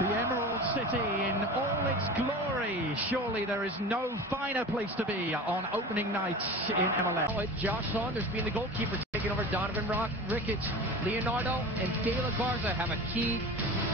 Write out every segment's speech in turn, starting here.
The Emerald City in all its glory. Surely there is no finer place to be on opening night in MLS. Josh Saunders being the goalkeeper, taking over Donovan Ricketts. Leonardo and De La Garza have a key,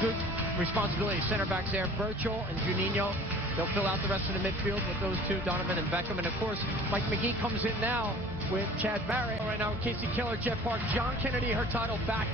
good responsibility. Center backs there, Burchell and Juninho. They'll fill out the rest of the midfield with those two, Donovan and Beckham. And of course, Mike McGee comes in now with Chad Barrett. Right now, Casey Keller, Jeff Park, John Kennedy Hurtado back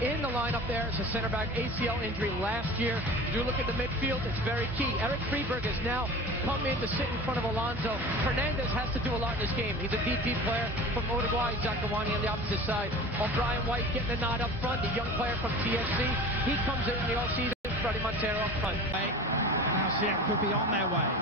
in the lineup there as a center back. ACL injury last year. Do look at the midfield, it's very key. Eric Freeberg has now come in to sit in front of Alonso. Fernandez has to do a lot in this game. He's a DP player from Uruguay. Zakawani on the opposite side. O'Brien White getting a nod up front, the young player from TFC. He comes in the all-season. Freddie Montero up front. Now Seattle could be on their way.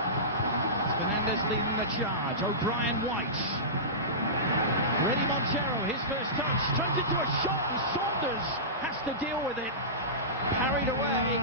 It's Fernandez leading the charge. O'Brien White. Freddie Montero, his first touch, turns into a shot, and Saunders has to deal with it. Parried away.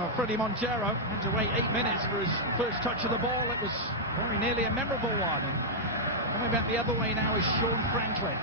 Well, Freddie Montero had to wait 8 minutes for his first touch of the ball. It was very nearly a memorable one. And coming back the other way now is Sean Franklin.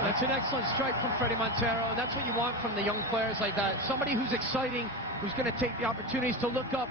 That's an excellent strike from Freddie Montero, and that's what you want from the young players like that. Somebody who's exciting, who's going to take the opportunities to look up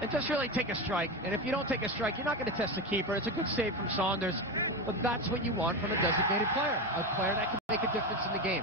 and just really take a strike. And if you don't take a strike, you're not going to test the keeper. It's a good save from Saunders, but that's what you want from a designated player, a player that can make a difference in the game.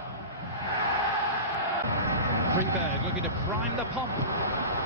Freeberg looking to prime the pump.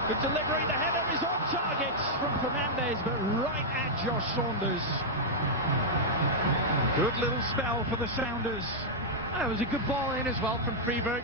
Good delivery, the header is on target from Fernandez, but right at Josh Saunders. Good little spell for the Sounders. It was a good ball in as well from Freeberg.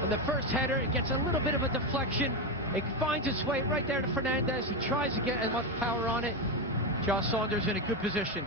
And the first header, it gets a little bit of a deflection. It finds its way right there to Fernandez. He tries to get as much power on it. Josh Saunders in a good position.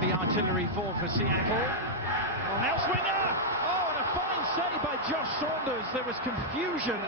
The artillery fall for Seattle. Oh, now Swinger! Oh, and a fine save by Josh Saunders. There was confusion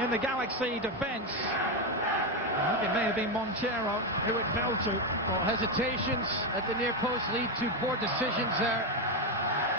in the Galaxy defense. I think it may have been Montero who it fell to. Well, hesitations at the near post lead to poor decisions there.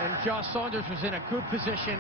And Josh Saunders was in a good position.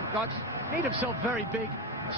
Made himself very big.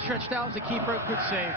Stretched out as a keeper. Good save.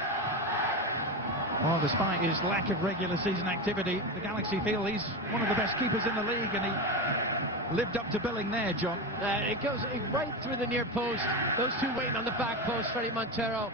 Well, despite his lack of regular season activity, the Galaxy feel he's one of the best keepers in the league, and he lived up to billing there, John. It goes right through the near post. Those two waiting on the back post, Freddie Montero.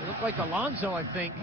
It looked like Alonso, I think.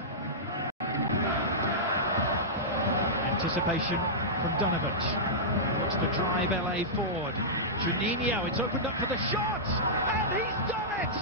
Anticipation from Donovan. Looks to drive LA forward. Juninho, it's opened up for the shot, and he's done it!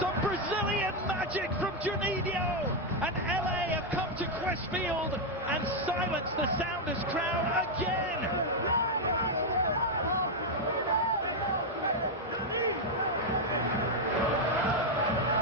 Some Brazilian magic from Juninho, and LA have come to Qwest Field and silenced the Sounders crowd again!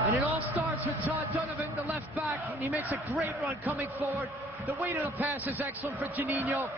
And it all starts with Todd Donovan, the left back, and he makes a great run coming forward. The weight of the pass is excellent for Juninho.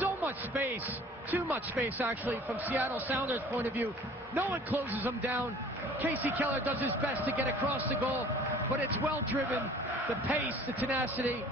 So much space, too much space actually from Seattle Sounders' point of view. No one closes them down. Casey Keller does his best to get across the goal, but it's well driven. The pace, the tenacity,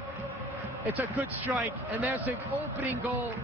it's a good strike. And there's the opening goal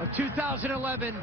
of 2011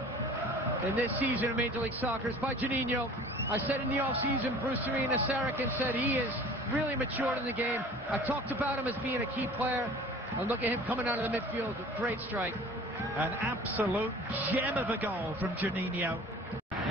in this season of Major League Soccer by Juninho. I said in the offseason, Bruce Arena Saracen said he is really matured in the game. I talked about him as being a key player. And look at him coming out of the midfield. Great strike. An absolute gem of a goal from Juninho.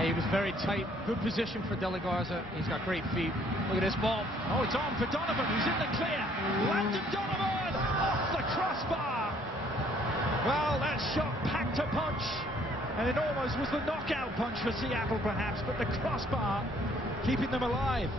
He was very tight. Good position for De La Garza. He's got great feet. Look at this ball. Oh, it's on for Donovan. He's in the clear. Landon Donovan off the crossbar. Well, that shot packed a punch. And it almost was the knockout punch for Seattle, perhaps. But the crossbar keeping them alive.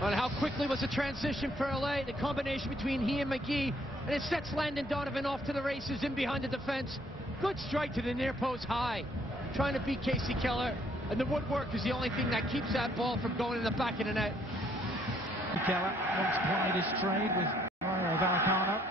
And how quickly was the transition for LA? The combination between he and McGee. And it sets Landon Donovan off to the races in behind the defense. Good strike to the near post high. Trying to beat Casey Keller. And the woodwork is the only thing that keeps that ball from going in the back of the net. Keller once plied his trade with Mario Vallecano.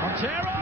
Montero!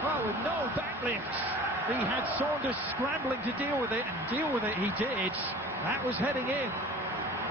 Well, with no backlifts. He had Saunders scrambling to deal with it, and deal with it he did. That was heading in.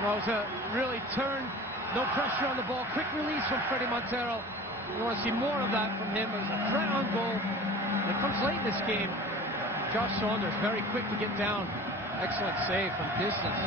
Well, it was a really turn, no pressure on the ball. Quick release from Freddie Montero. You want to see more of that from him. It was a threat on goal. It comes late in this game. Josh Saunders, very quick to get down. Excellent save from distance.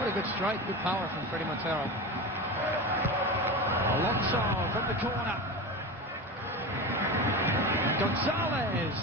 What a good strike, good power from Freddie Montero. Alonso from the corner. Gonzalez.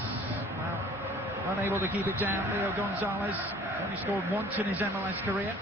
unable to keep it down. Leo Gonzalez only scored once in his MLS career.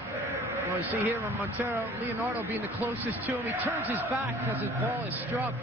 Well, you see here on Montero, Leonardo being the closest to him. He turns his back because his ball is struck.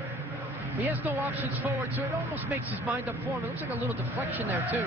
He has no options forward, so it almost makes his mind up for him. It looks like a little deflection there, too,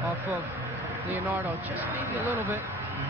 off of Leonardo. Just maybe a little bit.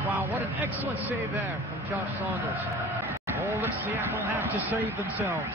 Wow, what an excellent save there from Josh Saunders. All that Seattle have to save themselves.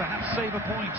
Perhaps save a point.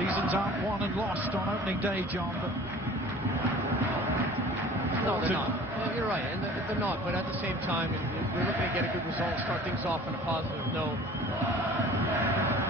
Seasons aren't won and lost on opening day, John, but... No, they're not. You're right, and they're not, but at the same time, we're looking to get a good result, start things off on a positive note.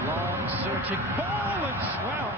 Long searching ball, and well,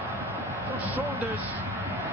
Josh Saunders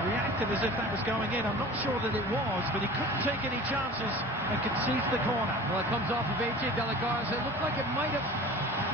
reacted as if that was going in. I'm not sure that it was, but he couldn't take any chances and concedes the corner. Well, it comes off of A.J. De La Garza. It looked like it might have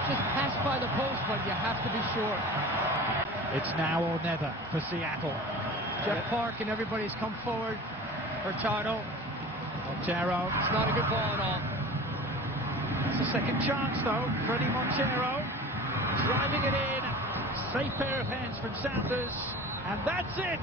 just passed by the post, but you have to be sure. It's now or never for Seattle. Jeff Park and everybody's come forward. Hurtado. Montero. It's not a good ball at all. It's a second chance, though. Freddie Montero driving it in. Safe pair of hands from Sounders. And that's it.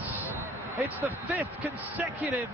It's the 5th consecutive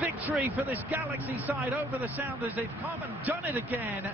victory for this Galaxy side over the Sounders. They've come and done it again.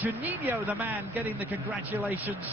Juninho, the man, getting the congratulations.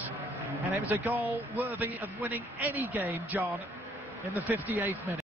And it was a goal worthy of winning any game, John, in the 58th minute.